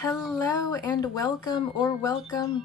Hello and welcome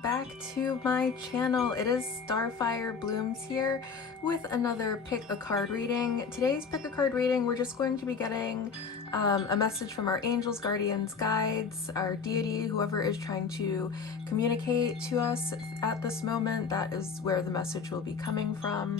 back to my channel. It is Starfire Blooms here with another pick a card reading. Today's pick a card reading, we're just going to be getting a message from our angels, guardians, guides, our deity, whoever is trying to communicate to us at this moment. That is where the message will be coming from.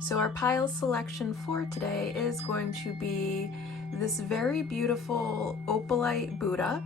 So our pile selection for today is going to be this very beautiful opalite Buddha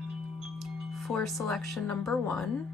for selection number 1.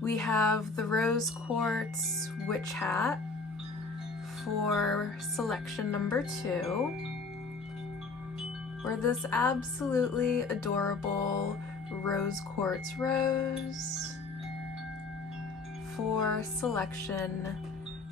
We have the rose quartz witch hat for selection number 2, or this absolutely adorable rose quartz rose for selection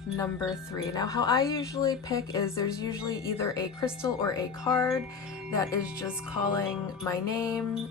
number 3. Now, how I usually pick is there's usually either a crystal or a card that is just calling my name.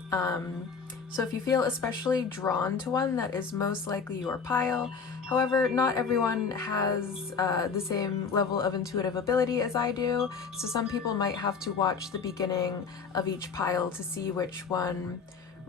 So if you feel especially drawn to one, that is most likely your pile. However, not everyone has the same level of intuitive ability as I do, so some people might have to watch the beginning of each pile to see which one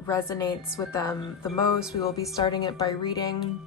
resonates with them the most. We will be starting it by reading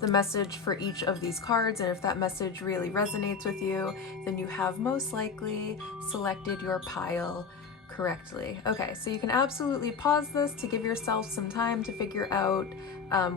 the message for each of these cards, and if that message really resonates with you, then you have most likely selected your pile correctly. Okay, so you can absolutely pause this to give yourself some time to figure out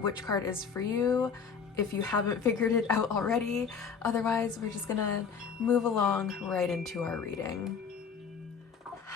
which card is for you if you haven't figured it out already. Otherwise, we're just gonna move along right into our reading.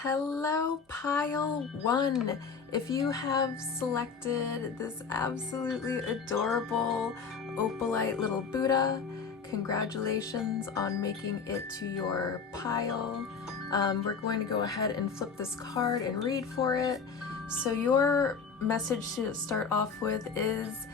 Hello, pile 1. If you have selected this absolutely adorable opalite little Buddha, congratulations on making it to your pile. We're going to go ahead and flip this card and read for it. So your message to start off with is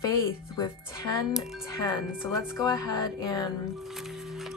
faith with 1010. So let's go ahead and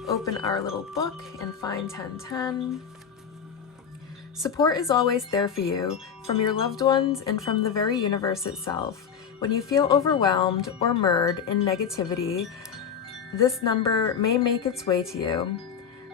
open our little book and find 1010. Support is always there for you, from your loved ones and from the very universe itself. When you feel overwhelmed or mired in negativity, this number may make its way to you.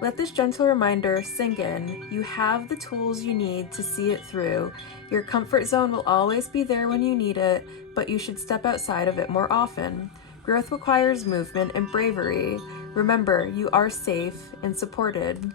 Let this gentle reminder sink in. You have the tools you need to see it through. Your comfort zone will always be there when you need it, but you should step outside of it more often. Growth requires movement and bravery. Remember, you are safe and supported.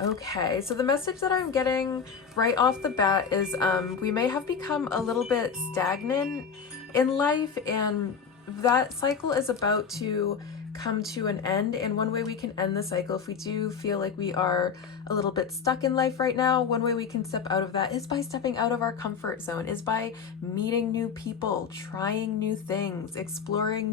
Okay, so the message that I'm getting right off the bat is we may have become a little bit stagnant in life, and that cycle is about to come to an end. And one way we can end the cycle, if we do feel like we are a little bit stuck in life right now, one way we can step out of that is by stepping out of our comfort zone, is by meeting new people, trying new things, exploring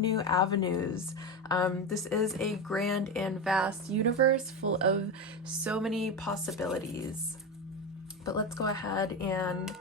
new avenues. This is a grand and vast universe full of so many possibilities. But let's go ahead and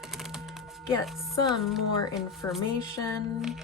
get some more information.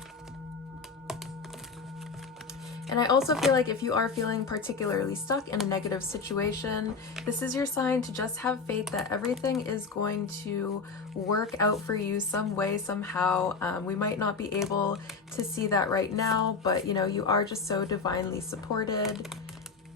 And I also feel like if you are feeling particularly stuck in a negative situation, this is your sign to just have faith that everything is going to work out for you some way, somehow. We might not be able to see that right now, but you are just so divinely supported.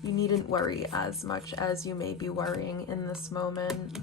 You needn't worry as much as you may be worrying in this moment.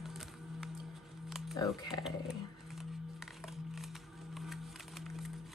Okay.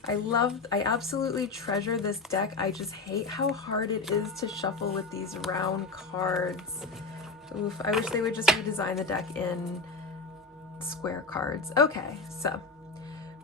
I absolutely treasure this deck. I just hate how hard it is to shuffle with these round cards. Oof, I wish they would just redesign the deck in square cards. Okay, so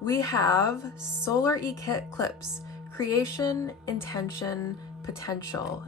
we have solar eclipse, creation, intention, potential.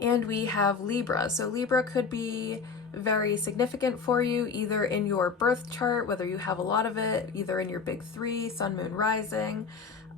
And we have Libra. So Libra could be very significant for you, either in your birth chart, whether you have a lot of it, either in your big 3, sun, moon, rising,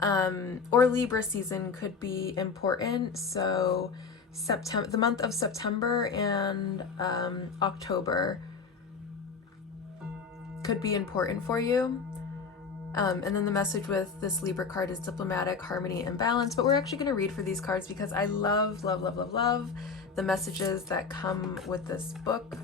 or Libra season could be important. So September, the month of September and October could be important for you. And then the message with this Libra card is diplomatic, harmony, and balance. But we're actually going to read for these cards because I love the messages that come with this book.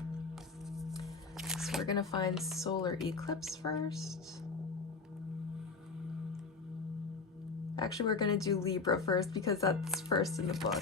So we're going to find solar eclipse first. Actually, we're going to do Libra first because that's first in the book.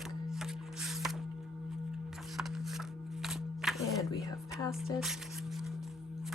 past it.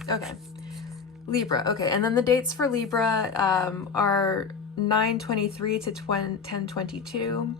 Okay. Libra. Okay, and then the dates for Libra are 9/23 to 10/22.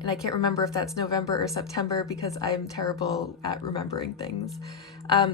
And I can't remember if that's November or September because I'm terrible at remembering things.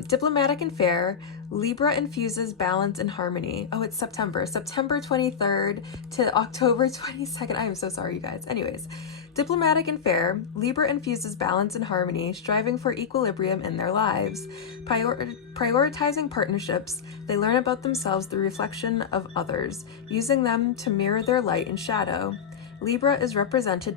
Diplomatic and fair, Libra infuses balance and harmony. Oh, it's September 23rd to October 22nd. I am so sorry, you guys. Anyways, diplomatic and fair, Libra infuses balance and harmony, striving for equilibrium in their lives. Prioritizing partnerships, they learn about themselves through reflection of others, using them to mirror their light and shadow. Libra is represented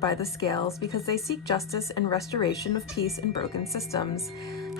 by the scales because they seek justice and restoration of peace in broken systems.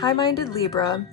High-minded Libra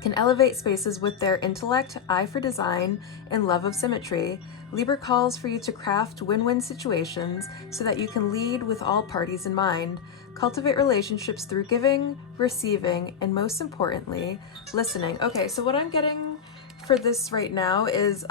can elevate spaces with their intellect, eye for design, and love of symmetry. Libra calls for you to craft win-win situations so that you can lead with all parties in mind. Cultivate relationships through giving, receiving, and most importantly, listening. Okay, so what I'm getting for this right now is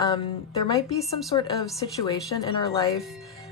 there might be some sort of situation in our life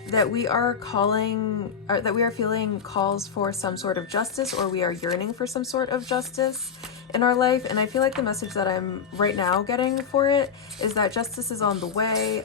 that we are feeling calls for some sort of justice, or we are yearning for some sort of justice in our life. And I feel like the message that I'm right now getting for it is that justice is on the way.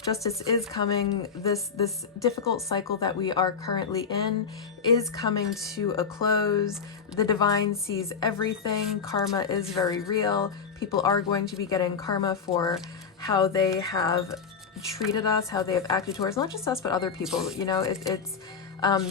Justice is coming. This difficult cycle that we are currently in is coming to a close. The divine sees everything. Karma is very real. People are going to be getting karma for how they have treated us, how they have acted towards not just us but other people. You know, it's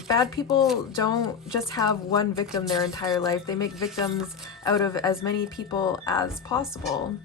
bad people don't just have one victim their entire life. They make victims out of as many people as possible.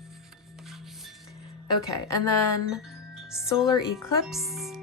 Okay, and then solar eclipse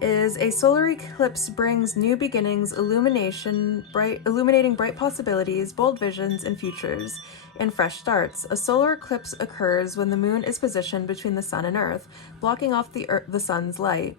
is a solar eclipse brings new beginnings, illuminating bright possibilities, bold visions and futures, and fresh starts. A solar eclipse occurs when the moon is positioned between the sun and earth, blocking off the sun's light.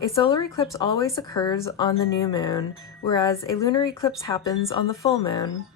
A solar eclipse always occurs on the new moon, whereas a lunar eclipse happens on the full moon.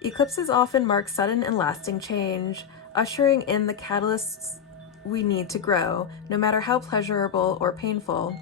Eclipses often mark sudden and lasting change, ushering in the catalysts we need to grow, no matter how pleasurable or painful.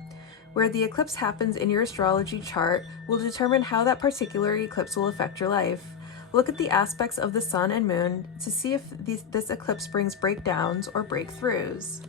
Where the eclipse happens in your astrology chart will determine how that particular eclipse will affect your life. Look at the aspects of the sun and moon to see if this eclipse brings breakdowns or breakthroughs.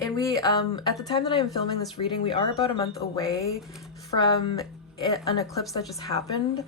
And we, at the time that I am filming this reading, we are about a month away from an eclipse that just happened.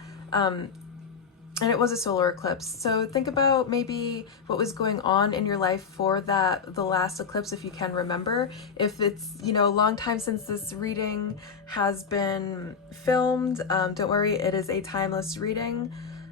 And it was a solar eclipse. So think about maybe what was going on in your life for the last eclipse, if you can remember. If it's, you know, a long time since this reading has been filmed, don't worry, it is a timeless reading.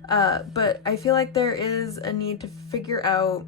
But I feel like there is a need to figure out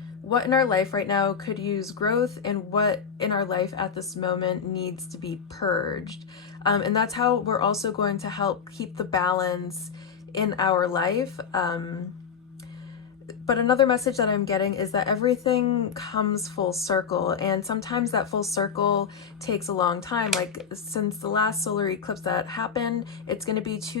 what in our life right now could use growth and what in our life at this moment needs to be purged. And that's how we're also going to help keep the balance in our life. But another message that I'm getting is that everything comes full circle, and sometimes that full circle takes a long time. Like since the last solar eclipse that happened, it's going to be 2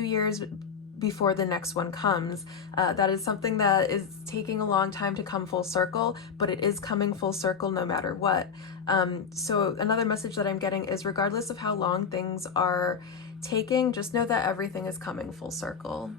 years before the next one comes. That is something that is taking a long time to come full circle, but it is coming full circle no matter what. So another message that I'm getting is regardless of how long things are taking, just know that everything is coming full circle.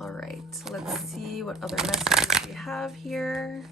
All right, let's see what other messages we have here.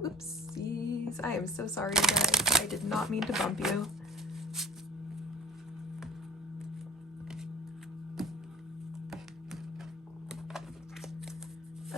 Oopsies, I am so sorry, you guys. I did not mean to bump you.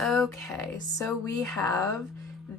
Okay, so we have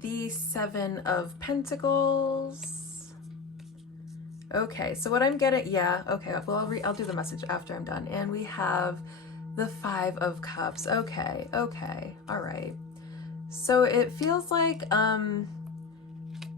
the Seven of Pentacles. Okay, so what I'm getting, yeah, okay, well, I'll do the message after I'm done. And we have the Five of Cups. Okay, all right. So it feels like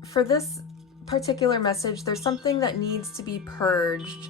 for this particular message, there's something that needs to be purged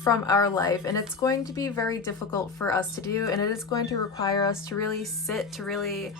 from our life, and it's going to be very difficult for us to do, and it is going to require us to really sit, to really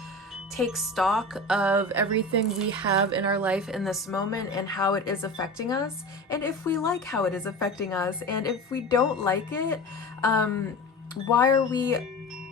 take stock of everything we have in our life in this moment and how it is affecting us, and if we like how it is affecting us, and if we don't like it, why are we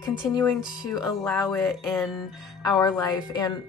continuing to allow it in our life, and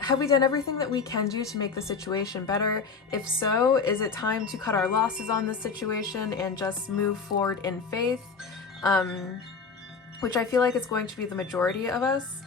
have we done everything that we can do to make the situation better? If so, is it time to cut our losses on this situation and just move forward in faith? Which I feel like it's going to be the majority of us.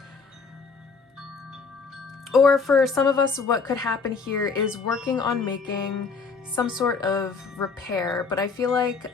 Or for some of us, what could happen here is working on making some sort of repair. But I feel like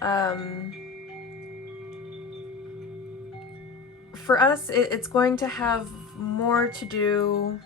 for us, it's going to have more to do.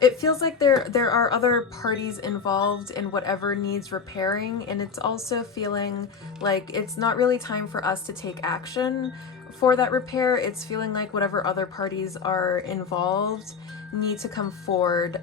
It feels like there are other parties involved in whatever needs repairing, and it's also feeling like it's not really time for us to take action for that repair. It's feeling like whatever other parties are involved need to come forward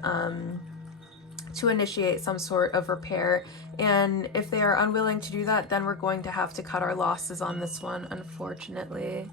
to initiate some sort of repair. And if they are unwilling to do that, then we're going to have to cut our losses on this one, unfortunately.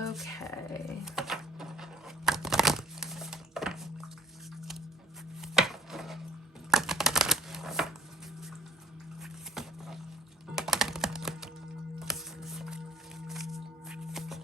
Okay.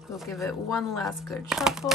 We'll give it one last good shuffle,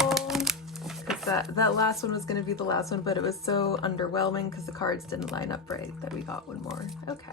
because that last one was going to be the last one, but it was so underwhelming because the cards didn't line up right that we got one more. Okay.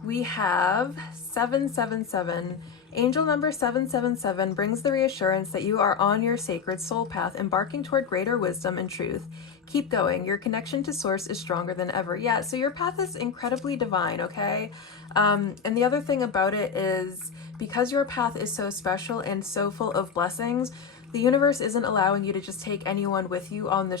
We have 777. Angel number 777 brings the reassurance that you are on your sacred soul path, embarking toward greater wisdom and truth. Keep going. Your connection to source is stronger than ever. Yeah, so your path is incredibly divine, okay? And the other thing about it is, because your path is so special and so full of blessings, the universe isn't allowing you to just take anyone with you on this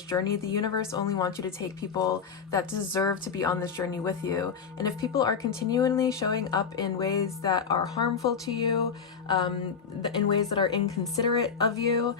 journey. The universe only wants you to take people that deserve to be on this journey with you. And if people are continually showing up in ways that are harmful to you, in ways that are inconsiderate of you,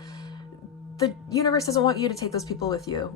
the universe doesn't want you to take those people with you.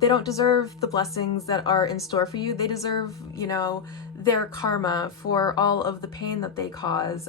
They don't deserve the blessings that are in store for you. They deserve, you know, their karma for all of the pain that they cause.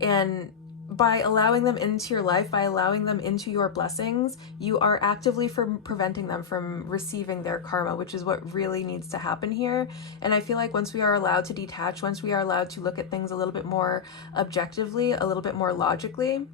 And by allowing them into your life, by allowing them into your blessings, you are actively preventing them from receiving their karma, which is what really needs to happen here. And I feel like once we are allowed to detach, once we are allowed to look at things a little bit more objectively, a little bit more logically,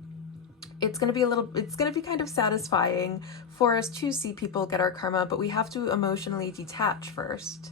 it's going to be kind of satisfying for us to see people get our karma, but we have to emotionally detach first.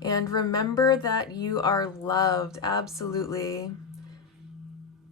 And remember that you are loved, absolutely.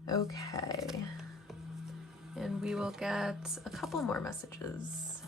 Okay, and we will get a couple more messages.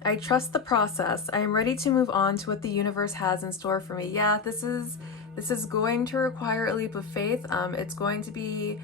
I trust the process. I am ready to move on to what the universe has in store for me. Yeah, this is going to require a leap of faith. It's going to be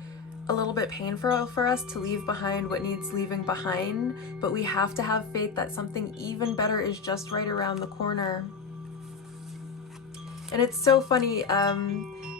a little bit painful for us to leave behind what needs leaving behind, but we have to have faith that something even better is just right around the corner. And it's so funny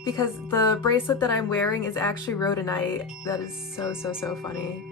because the bracelet that I'm wearing is actually rhodonite. That is so funny.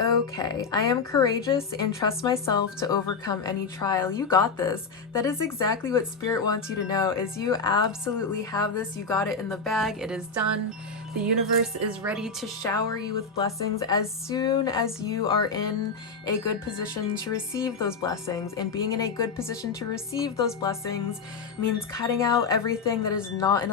Okay, I am courageous and trust myself to overcome any trial. You got this. That is exactly what Spirit wants you to know, is you absolutely have this. You got it in the bag. It is done. The universe is ready to shower you with blessings as soon as you are in a good position to receive those blessings. And being in a good position to receive those blessings means cutting out everything that is not in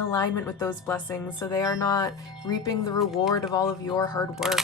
alignment with those blessings, so they are not reaping the reward of all of your hard work.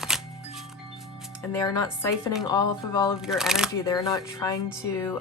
And they are not siphoning off of all of your energy. They're not trying to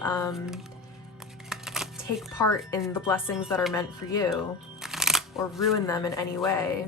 take part in the blessings that are meant for you or ruin them in any way.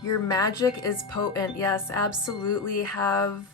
Your magic is potent. Yes, absolutely. Have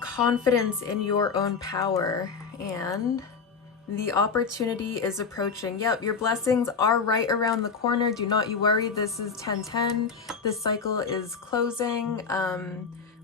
confidence in your own power. And The opportunity is approaching. Yep, your blessings are right around the corner. Do not you worry. This is 1010. This cycle is closing.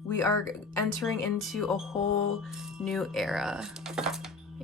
We are entering into a whole new era.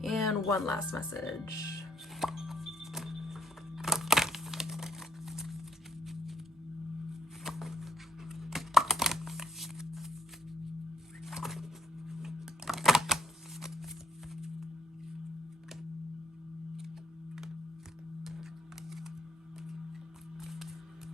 And one last message.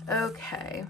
Okay.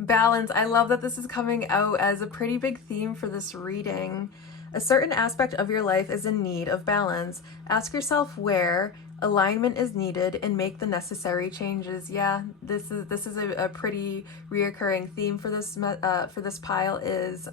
Balance. I love that this is coming out as a pretty big theme for this reading. A certain aspect of your life is in need of balance. Ask yourself where alignment is needed and make the necessary changes. Yeah, this is a pretty reoccurring theme for this pile is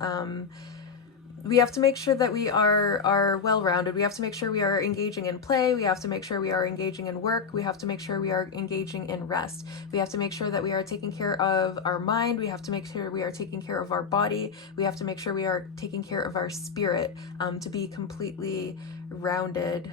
we have to make sure that we are well-rounded. We have to make sure we are engaging in play. We have to make sure we are engaging in work. We have to make sure we are engaging in rest. We have to make sure that we are taking care of our mind. We have to make sure we are taking care of our body. We have to make sure we are taking care of our spirit to be completely rounded.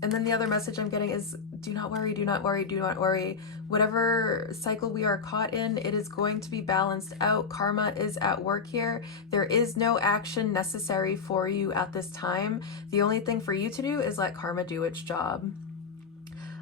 And then the other message I'm getting is do not worry, do not worry, do not worry. Whatever cycle we are caught in, it is going to be balanced out. Karma is at work here. There is no action necessary for you at this time. The only thing for you to do is let karma do its job.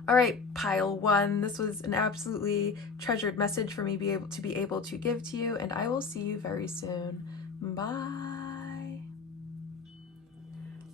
All right, pile one. This was an absolutely treasured message for me to be able to give to you, and I will see you very soon. Bye.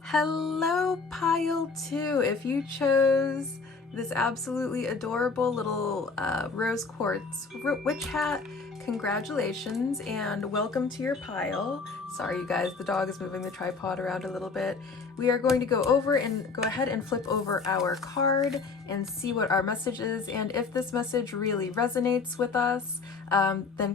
Hello, pile two. If you chose this absolutely adorable little rose quartz witch hat, congratulations and welcome to your pile. Sorry, you guys, the dog is moving the tripod around a little bit. We are going to go ahead and flip over our card and see what our message is. And if this message really resonates with us, then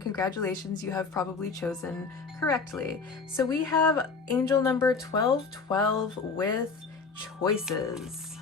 congratulations, you have probably chosen correctly. So we have angel number 1212 with choices.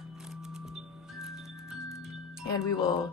And we will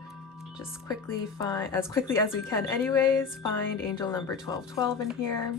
just quickly find, as quickly as we can anyways, find angel number 1212 in here.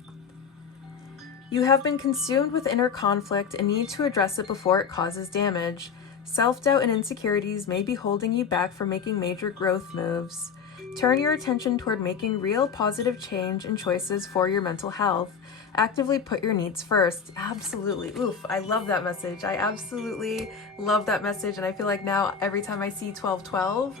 You have been consumed with inner conflict and need to address it before it causes damage. Self-doubt and insecurities may be holding you back from making major growth moves. Turn your attention toward making real positive change and choices for your mental health. Actively put your needs first. Absolutely. Oof, I love that message. I absolutely love that message, and I feel like now every time I see 1212,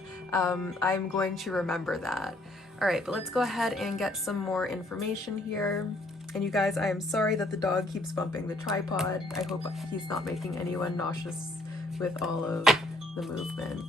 I'm going to remember that. All right, but let's go ahead and get some more information here. And you guys, I am sorry that the dog keeps bumping the tripod. I hope he's not making anyone nauseous with all of the movement.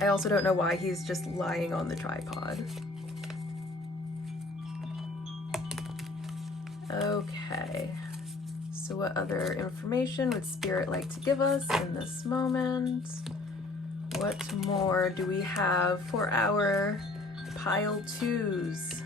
I also don't know why he's just lying on the tripod. Okay, so what other information would Spirit like to give us in this moment? What more do we have for our pile twos?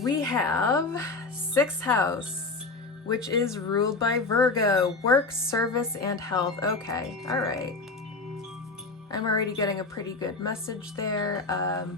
We have 6th house, which is ruled by Virgo, work, service, and health. Okay, all right. I'm already getting a pretty good message there,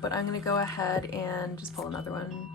but I'm gonna go ahead and just pull another one.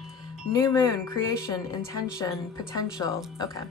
New moon, creation, intention, potential. Okay,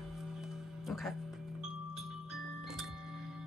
okay.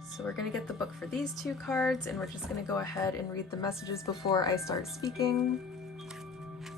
So we're gonna get the book for these two cards, and we're just gonna go ahead and read the messages before I start speaking.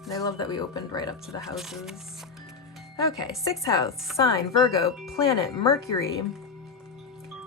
And I love that we opened right up to the houses. Okay, 6th house, sign, Virgo, planet, Mercury.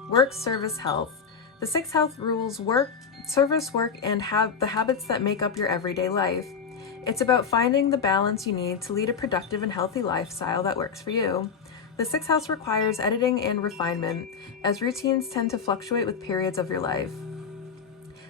Work, service, health. The 6th house rules work, service, work, and the habits that make up your everyday life. It's about finding the balance you need to lead a productive and healthy lifestyle that works for you. The 6th house requires editing and refinement, as routines tend to fluctuate with periods of your life.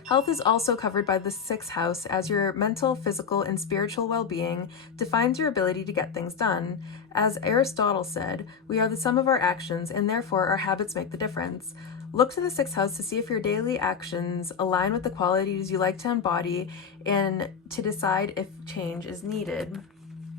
Health is also covered by the 6th house, as your mental, physical, and spiritual well-being defines your ability to get things done. As Aristotle said, we are the sum of our actions, and therefore our habits make the difference. Look to the 6th house to see if your daily actions align with the qualities you like to embody and to decide if change is needed.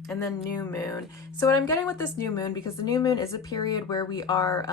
And then new moon. So what I'm getting with this new moon, because the new moon is a period where we are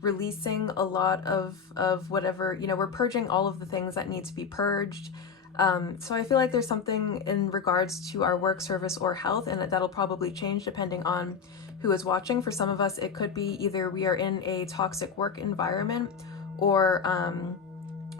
releasing a lot of whatever, we're purging all of the things that need to be purged. So I feel like there's something in regards to our work, service, or health, and that'll probably change depending on who is watching. For some of us, it could be either we are in a toxic work environment, or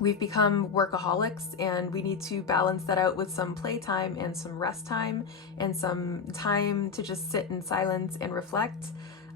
we've become workaholics and we need to balance that out with some playtime and some rest time and some time to just sit in silence and reflect.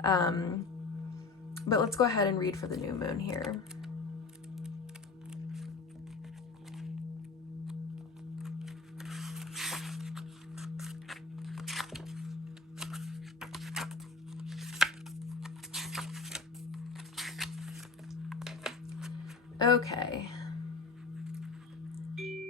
But let's go ahead and read for the new moon here. Okay.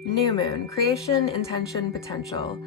New moon, creation, intention, potential.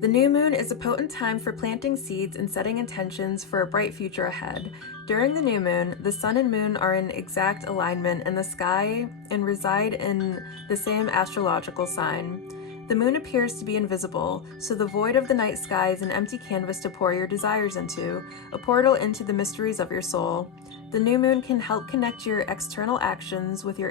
The new moon is a potent time for planting seeds and setting intentions for a bright future ahead. During the new moon, the sun and moon are in exact alignment in the sky and reside in the same astrological sign. The moon appears to be invisible, so the void of the night sky is an empty canvas to pour your desires into, a portal into the mysteries of your soul. The new moon can help connect your external actions with your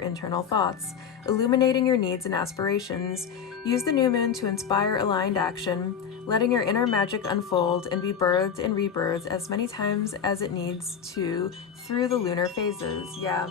internal thoughts, illuminating your needs and aspirations. Use the new moon to inspire aligned action, letting your inner magic unfold and be birthed and rebirthed as many times as it needs to through the lunar phases. Yeah.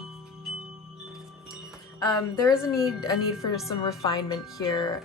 There is a need for some refinement here.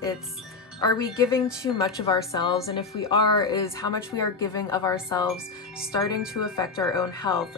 Are we giving too much of ourselves? And if we are, is how much we are giving of ourselves starting to affect our own health?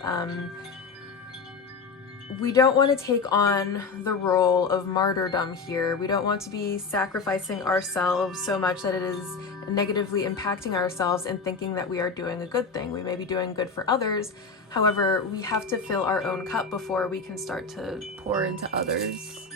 We don't want to take on the role of martyrdom here. We don't want to be sacrificing ourselves so much that it is negatively impacting ourselves and thinking that we are doing a good thing. We may be doing good for others. However, we have to fill our own cup before we can start to pour into others.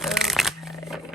Okay.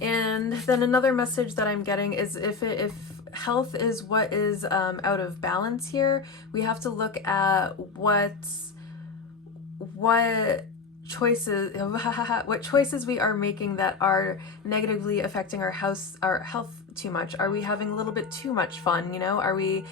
And then another message that I'm getting is if health is what is out of balance here, we have to look at what choices we are making that are negatively affecting our health too much. Are we having a little bit too much fun? Are we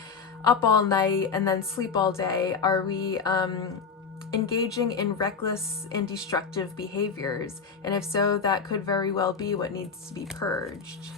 up all night and then sleep all day? Are we engaging in reckless and destructive behaviors? And if so, that could very well be what needs to be purged.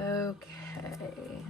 Okay.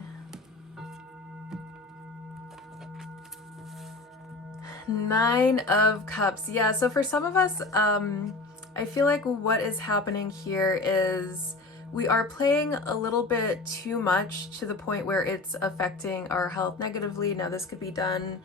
Nine of Cups. Yeah, so for some of us, I feel like what is happening here is we are playing a little bit too much to the point where it's affecting our health negatively. Now, this could be done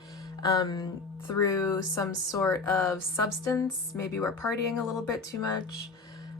through some sort of substance. Maybe we're partying a little bit too much.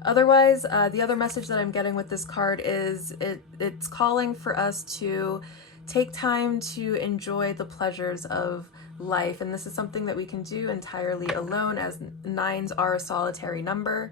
Otherwise, the other message that I'm getting with this card is it's calling for us to take time to enjoy the pleasures of life. And this is something that we can do entirely alone, as nines are a solitary number.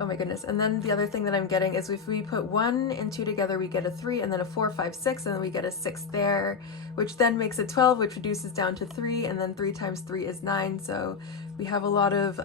Oh my goodness. And then the other thing that I'm getting is if we put 1 and 2 together, we get a 3, and then a 4, 5, 6, and then we get a 6 there, which then makes it 12, which reduces down to 3, and then 3 times 3 is 9. So we have a lot of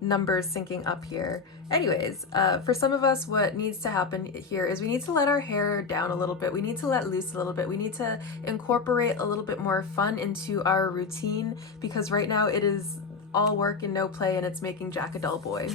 numbers syncing up here. Anyways, for some of us, what needs to happen here is we need to let our hair down a little bit. We need to let loose a little bit. We need to incorporate a little bit more fun into our routine, because right now it is all work and no play, and it's making Jack a dull boy.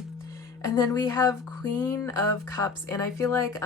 And then we have Queen of Cups, and I feel like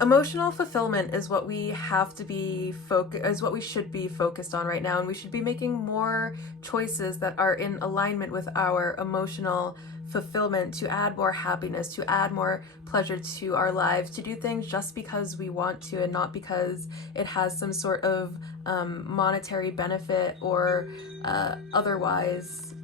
emotional fulfillment is what we have to be is what we should be focused on right now, and we should be making more choices that are in alignment with our emotional fulfillment, to add more happiness, to add more pleasure to our lives, to do things just because we want to and not because it has some sort of monetary benefit or otherwise.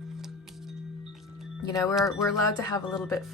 We're allowed to have a little bit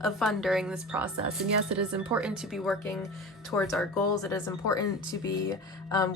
of fun during this process. And yes, it is important to be working towards our goals. It is important to be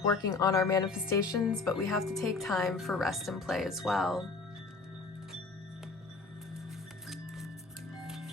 working on our manifestations, but we have to take time for rest and play as well.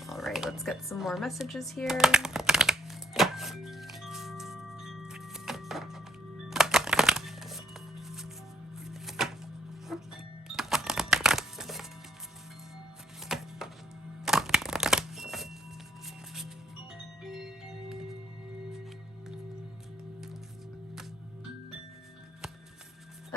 All right, let's get some more messages here.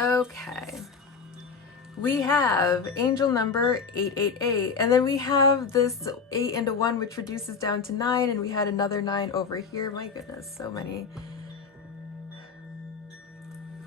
Okay, we have angel number 888, and then we have this 8 into 1, which reduces down to 9, and we had another 9 over here. My goodness, so many.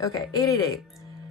Okay, 888.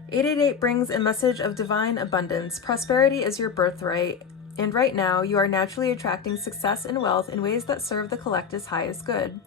888 brings a message of divine abundance. Prosperity is your birthright, and right now you are naturally attracting success and wealth in ways that serve the collective's highest good.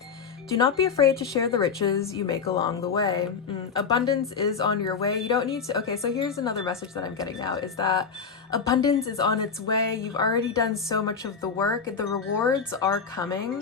Do not be afraid to share the riches you make along the way. Abundance is on your way. You don't need to... Okay, so here's another message that I'm getting now, is that abundance is on its way. You've already done so much of the work. The rewards are coming.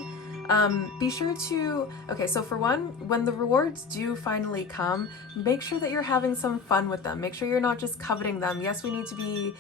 Be sure to... Okay, so for one, when the rewards do finally come, make sure that you're having some fun with them. Make sure you're not just coveting them. Yes, we need to be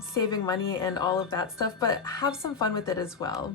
saving money and all of that stuff, but have some fun with it as well.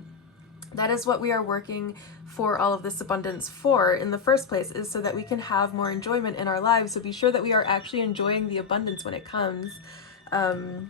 That is what we are working for all of this abundance for in the first place, is so that we can have more enjoyment in our lives. So be sure that we are actually enjoying the abundance when it comes. But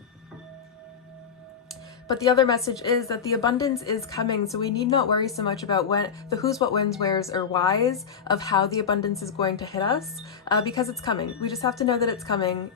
the other message is that the abundance is coming, so we need not worry so much about when the who's, what, when's, where's, or why's of how the abundance is going to hit us, because it's coming. We just have to know that it's coming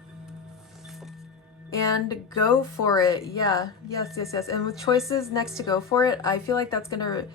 and go for it. Yeah, yes. And with choices next to go for it, I feel like that's gonna,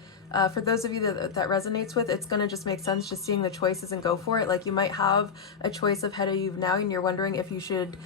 for those of you that resonates with, it's gonna just make sense just seeing the choices and go for it. Like, you might have a choice ahead of you now and you're wondering if you should,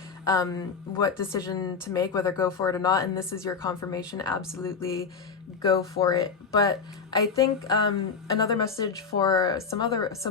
what decision to make, whether go for it or not, and this is your confirmation. Absolutely go for it. But I think another message for some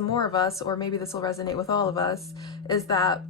more of us, or maybe this will resonate with all of us, is that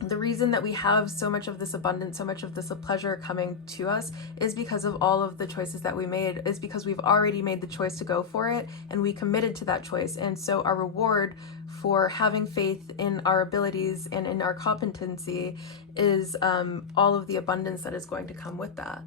the reason that we have so much of this abundance, so much of this pleasure coming to us, is because of all of the choices that we made, is because we've already made the choice to go for it and we committed to that choice. And so our reward for having faith in our abilities and in our competency is all of the abundance that is going to come with that.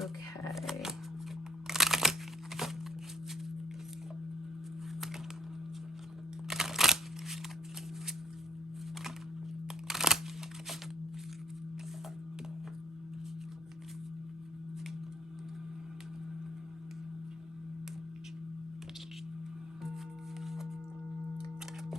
Okay.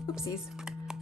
Oopsies.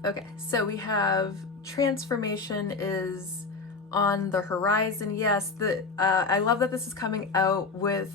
Okay, so we have transformation is on the horizon. Yes, I love that this is coming out with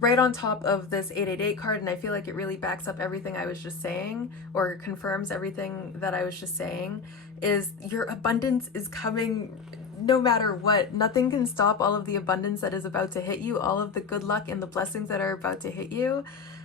right on top of this 888 card, and I feel like it really backs up everything I was just saying, or confirms everything that I was just saying, is your abundance is coming no matter what. Nothing can stop all of the abundance that is about to hit you, all of the good luck and the blessings that are about to hit you.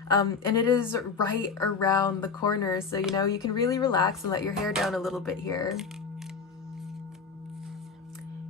And it is right around the corner. So, you know, you can really relax and let your hair down a little bit here.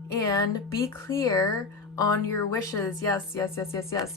And be clear on your wishes. Yes.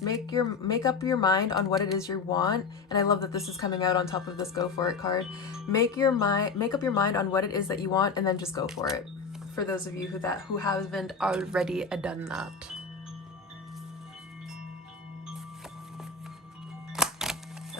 Make up your mind on what it is you want. And I love that this is coming out on top of this go for it card. Make up your mind on what it is that you want, and then just go for it. For those of you who haven't already done that.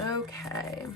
Okay.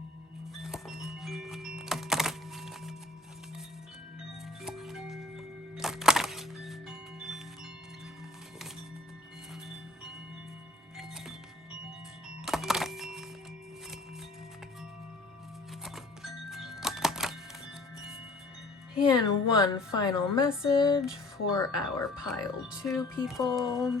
And one final message for our pile 2 people.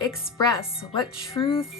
Express what truths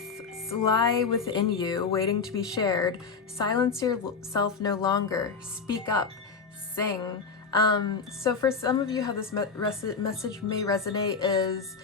lie within you, waiting to be shared. Silence yourself no longer. Speak up. Sing. So for some of you, how this message may resonate is,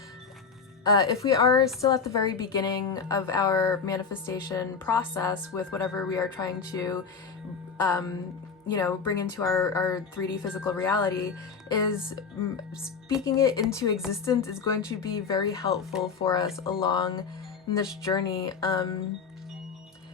if we are still at the very beginning of our manifestation process with whatever we are trying to, bring into our 3D physical reality, is speaking it into existence is going to be very helpful for us along in this journey.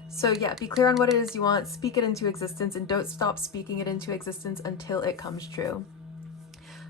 So yeah, be clear on what it is you want, speak it into existence, and don't stop speaking it into existence until it comes true.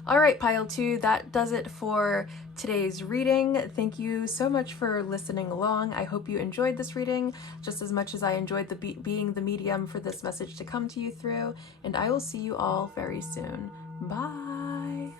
All right, pile 2, that does it for today's reading. Thank you so much for listening along. I hope you enjoyed this reading just as much as I enjoyed being the medium for this message to come to you through, and I will see you all very soon. Bye.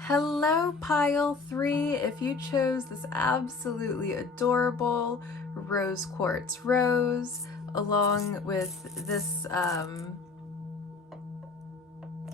Hello, pile 3. If you chose this absolutely adorable rose quartz rose along with this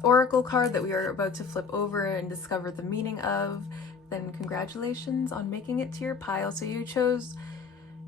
oracle card that we are about to flip over and discover the meaning of, then congratulations on making it to your pile. So you chose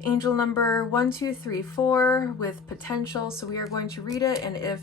angel number 1234 with potential. So we are going to read it, and if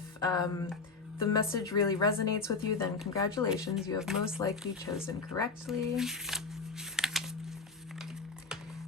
the message really resonates with you, then congratulations, you have most likely chosen correctly.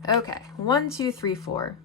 Okay, 1234.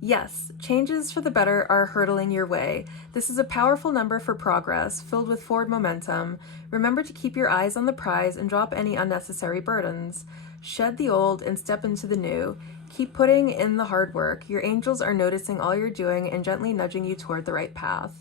Yes, changes for the better are hurtling your way. This is a powerful number for progress, filled with forward momentum. Remember to keep your eyes on the prize and drop any unnecessary burdens. Shed the old and step into the new. Keep putting in the hard work. Your angels are noticing all you're doing and gently nudging you toward the right path.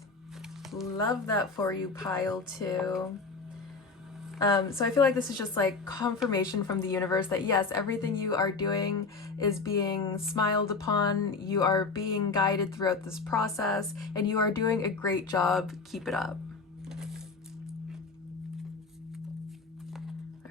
Love that for you, pile 2. So I feel like this is just like confirmation from the universe that yes, everything you are doing is being smiled upon. You are being guided throughout this process, and you are doing a great job. Keep it up.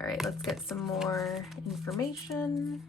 All right, let's get some more information.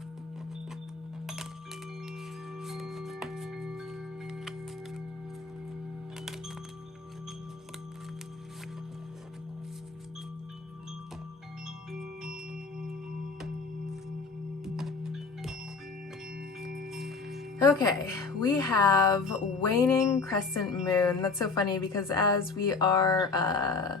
Okay, we have waning crescent moon. That's so funny because as I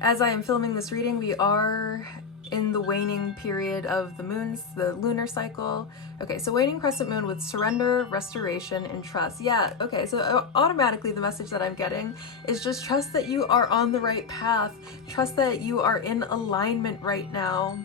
am filming this reading, we are in the waning period of the moons, the lunar cycle. Okay, so waning crescent moon with surrender, restoration, and trust. Yeah, okay, so automatically the message that I'm getting is just trust that you are on the right path. Trust that you are in alignment right now.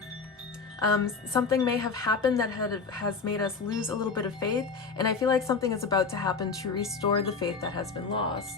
Something may have happened that has made us lose a little bit of faith, and I feel like something is about to happen to restore the faith that has been lost.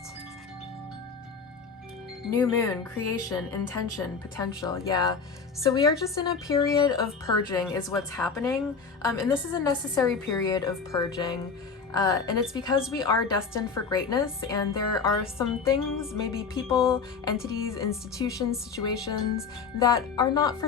New moon, creation, intention, potential. Yeah, so we are just in a period of purging is what's happening, and this is a necessary period of purging. And it's because we are destined for greatness, and there are some things, maybe people, entities, institutions, situations that are not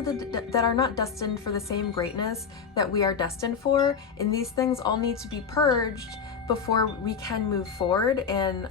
destined for the same greatness that we are destined for, and these things all need to be purged before we can move forward. And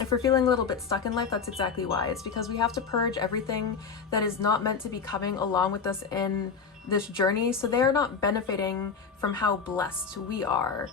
if we're feeling a little bit stuck in life, that's exactly why. It's because we have to purge everything that is not meant to be coming along with us in this journey, so they are not benefiting from how blessed we are.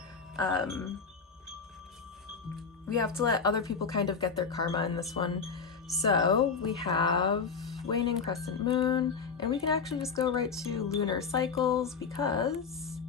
We have to let other people kind of get their karma in this one. So we have waning crescent moon, and we can actually just go right to lunar cycles because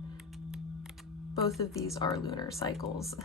both of these are lunar cycles.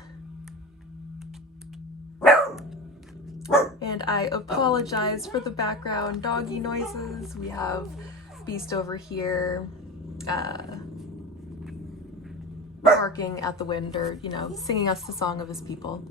And I apologize for the background doggy noises. We have Beast over here barking at the wind, or, you know, singing us the song of his people.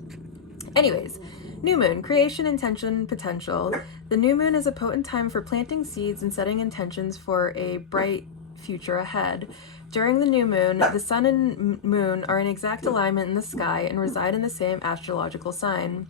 Anyways, new moon, creation, intention, potential. The new moon is a potent time for planting seeds and setting intentions for a bright future ahead. During the new moon, the sun and moon are in exact alignment in the sky and reside in the same astrological sign.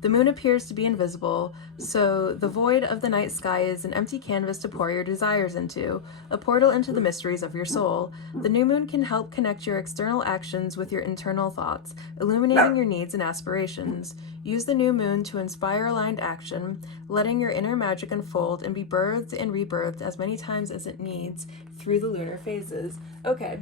The moon appears to be invisible, so the void of the night sky is an empty canvas to pour your desires into, a portal into the mysteries of your soul. The new moon can help connect your external actions with your internal thoughts, illuminating your needs and aspirations. Use the new moon to inspire aligned action, letting your inner magic unfold and be birthed and rebirthed as many times as it needs through the lunar phases. Okay.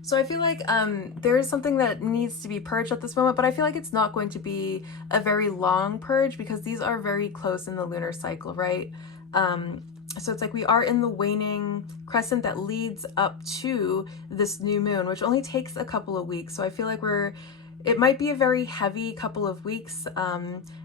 So I feel like there is something that needs to be purged at this moment, but I feel like it's not going to be a very long purge because these are very close in the lunar cycle, right? So it's like we are in the waning crescent that leads up to this new moon, which only takes a couple of weeks. So I feel like it might be a very heavy couple of weeks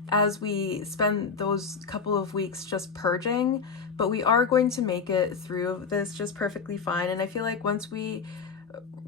as we spend those couple of weeks just purging, but we are going to make it through this just perfectly fine. And I feel like once we,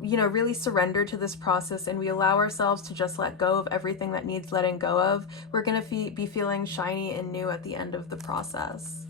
you know, really surrender to this process and we allow ourselves to just let go of everything that needs letting go of, we're going to be feeling shiny and new at the end of the process.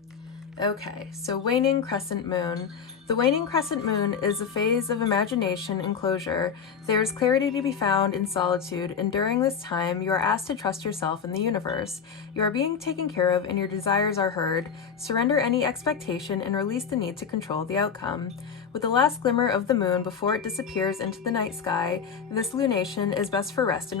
Okay, so waning crescent moon. The waning crescent moon is a phase of imagination and closure. There is clarity to be found in solitude, and during this time, you are asked to trust yourself and the universe. You are being taken care of, and your desires are heard. Surrender any expectation and release the need to control the outcome. With the last glimmer of the moon before it disappears into the night sky, this lunation is best for rest and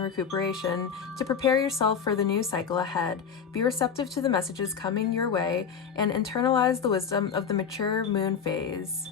recuperation, to prepare yourself for the new cycle ahead. Be receptive to the messages coming your way and internalize the wisdom of the mature moon phase.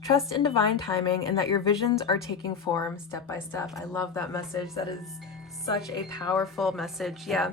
Trust in divine timing and that your visions are taking form step by step. I love that message. That is such a powerful message. Yeah.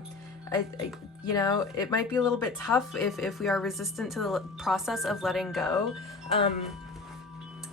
You know, it might be a little bit tough if we are resistant to the process of letting go.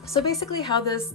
So basically how this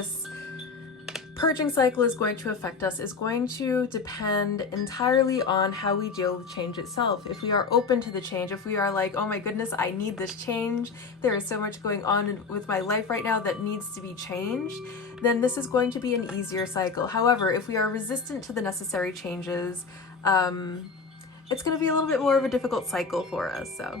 purging cycle is going to affect us is going to depend entirely on how we deal with change itself. If we are open to the change, if we are like, oh my goodness, I need this change, there is so much going on with my life right now that needs to be changed, then this is going to be an easier cycle. However, if we are resistant to the necessary changes, it's going to be a little bit more of a difficult cycle for us. So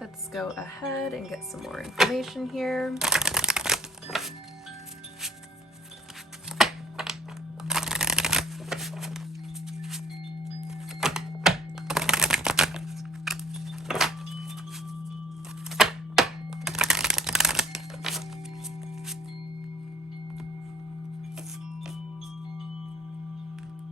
let's go ahead and get some more information here.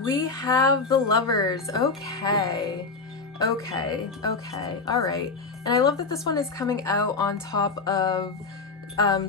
We have the Lovers. Okay. All right. And I love that this one is coming out on top of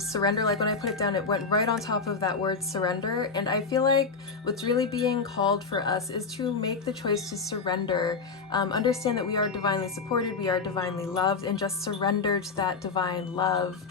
surrender. Like when I put it down, it went right on top of that word surrender. And I feel like what's really being called for us is to make the choice to surrender. Understand that we are divinely supported, we are divinely loved, and just surrender to that divine love.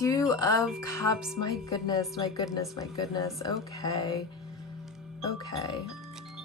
Two of Cups. My goodness. Okay.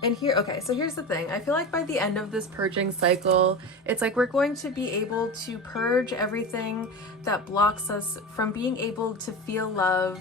And here, okay, so here's the thing. I feel like by the end of this purging cycle, it's like we're going to be able to purge everything that blocks us from being able to feel love,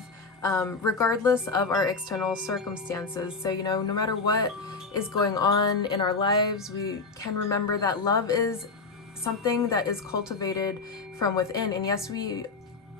regardless of our external circumstances. So, you know, no matter what is going on in our lives, we can remember that love is something that is cultivated from within. And yes, we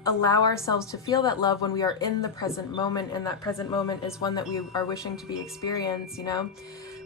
allow ourselves to feel that love when we are in the present moment, and that present moment is one that we are wishing to be experienced. You know,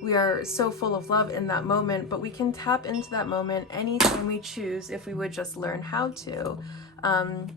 we are so full of love in that moment, but we can tap into that moment anytime we choose if we would just learn how to. And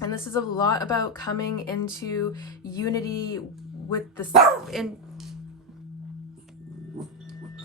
this is a lot about coming into unity with the self. And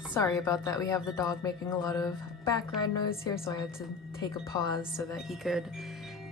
sorry about that, we have the dog making a lot of background noise here, so I had to take a pause so that he could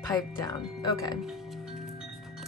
pipe down. Okay.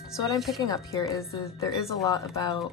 So what I'm picking up here is that there is a lot about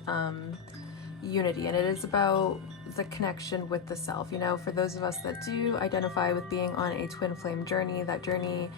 unity, and it is about the connection with the self. You know, for those of us that do identify with being on a twin flame journey, that journey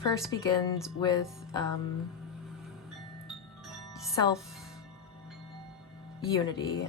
first begins with self unity.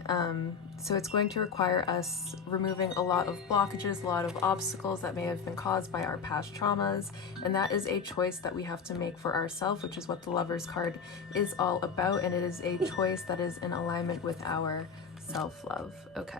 So it's going to require us removing a lot of blockages, a lot of obstacles that may have been caused by our past traumas, and that is a choice that we have to make for ourselves, which is what the Lovers card is all about, and it is a choice that is in alignment with our self-love. Okay,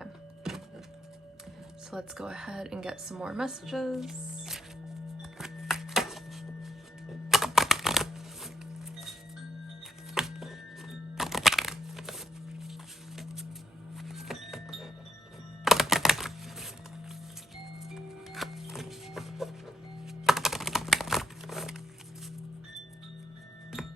so let's go ahead and get some more messages.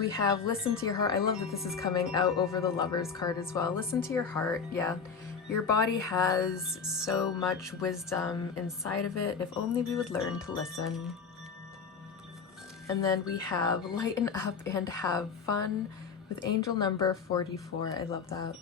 We have listen to your heart. I love that this is coming out over the Lover's card as well. Listen to your heart. Yeah, your body has so much wisdom inside of it, if only we would learn to listen. And then we have lighten up and have fun with angel number 44. I love that.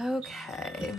Okay.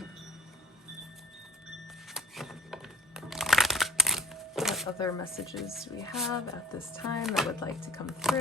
What other messages do we have at this time that would like to come through?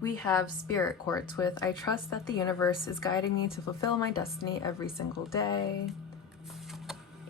We have Spirit Quartz with, I trust that the universe is guiding me to fulfill my destiny every single day.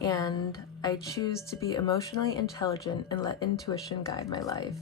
And I choose to be emotionally intelligent and let intuition guide my life.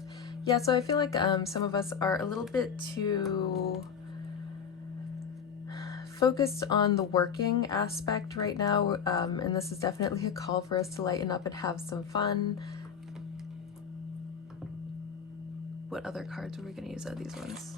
Yeah, so I feel like some of us are a little bit too focused on the working aspect right now, and this is definitely a call for us to lighten up and have some fun. What other cards are we going to use out of these ones?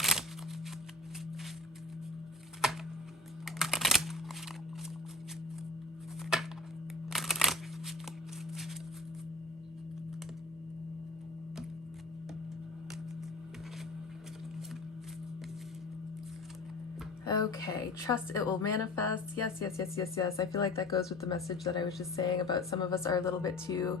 Okay, trust it will manifest. Yes, yes, yes, yes, yes. I feel like that goes with the message that I was just saying about some of us are a little bit too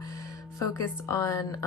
focused on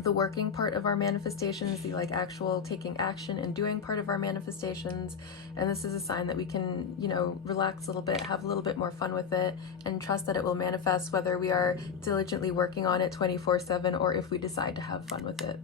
the working part of our manifestations, the like actual taking action and doing part of our manifestations. And this is a sign that we can, you know, relax a little bit, have a little bit more fun with it, and trust that it will manifest, whether we are diligently working on it 24/7 or if we decide to have fun with it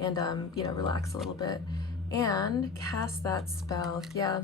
and, you know, relax a little bit. And cast that spell. Yeah.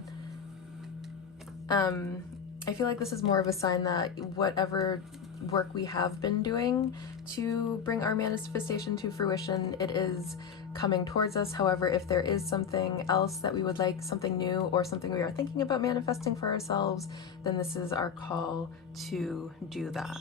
I feel like this is more of a sign that whatever work we have been doing to bring our manifestation to fruition, it is coming towards us. However, if there is something else that we would like, something new or something we are thinking about manifesting for ourselves, then this is our call to do that.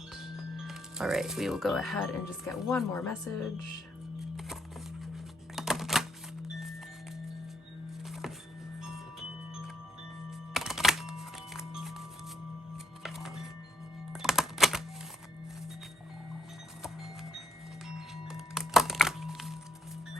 All right, we will go ahead and just get one more message.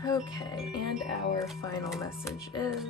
Okay, and our final message is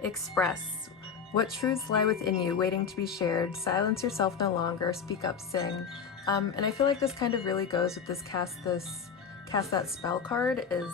express. What truths lie within you, waiting to be shared? Silence yourself no longer. Speak up, sing. And I feel like this kind of really goes with this cast that spell card is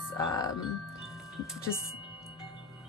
just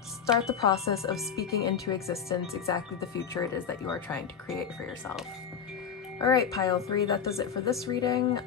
start the process of speaking into existence exactly the future it is that you are trying to create for yourself. All right, pile 3, that does it for this reading.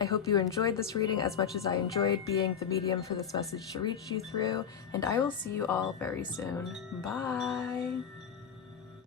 I hope you enjoyed this reading as much as I enjoyed being the medium for this message to reach you through, and I will see you all very soon. Bye!